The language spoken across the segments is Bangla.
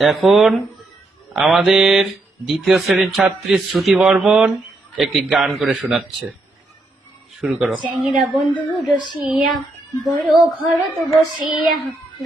এখন আমাদের দ্বিতীয় শ্রেণীর ছাত্রী শ্রুতি বর্মন একটি গান করে শোনাচ্ছে। শুরু করো। চ্যাংরা বন্ধু রসিয়া বড় ঘর তো বসিয়া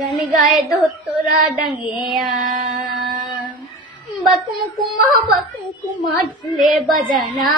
গান গায়ে ধোতরা ডাঙ্গিয়া বাকুম কুমা ঢুলে বাজানা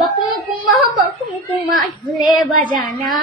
বাকুম কুমা ঢুলে বাজানা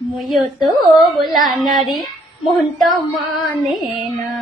মুয়ো তো বলা নারী মনটা মানে না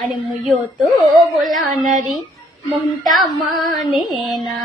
আরে মুয়ো তো বলা নারী মনটা মানে না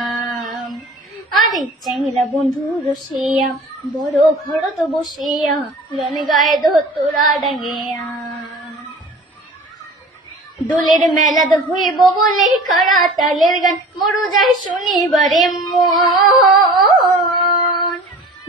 আরে চ্যাংরা বন্ধু রসিয়া বড় ঘর তো বসিয়া গান গায়ে ধোতরা ডাঙ্গিয়া দোলের মেলা তো হইব বলে কারা তালের গান মরু যায় শনিবারে মন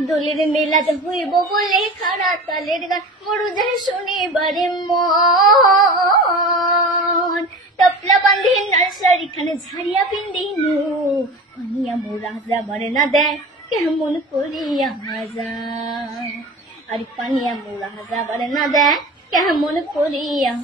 দোলের মেলা তো হইব বলে কারা তালের গান মরু যায় শনিবারে মন টপলা বান্ধি নার্সারি খানে ঝাড়িয়া পিন্দিনু পানিয়া মোরা যাবার না দেয় কেমন করিয়া যায় আর পানিয়া মোরা যাবার না দেয় কেমন করিয়া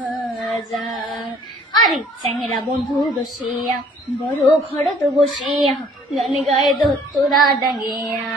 যায় আরে চ্যাংরা বন্ধু রসিয়া বড় ঘর তো বসিয়া গান গায়ে ধোতরা ডাঙ্গিয়া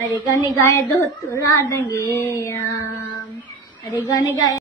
আরে গান গায়ে ধোতরা ডাঙ্গিয়া আরে গান গায়ে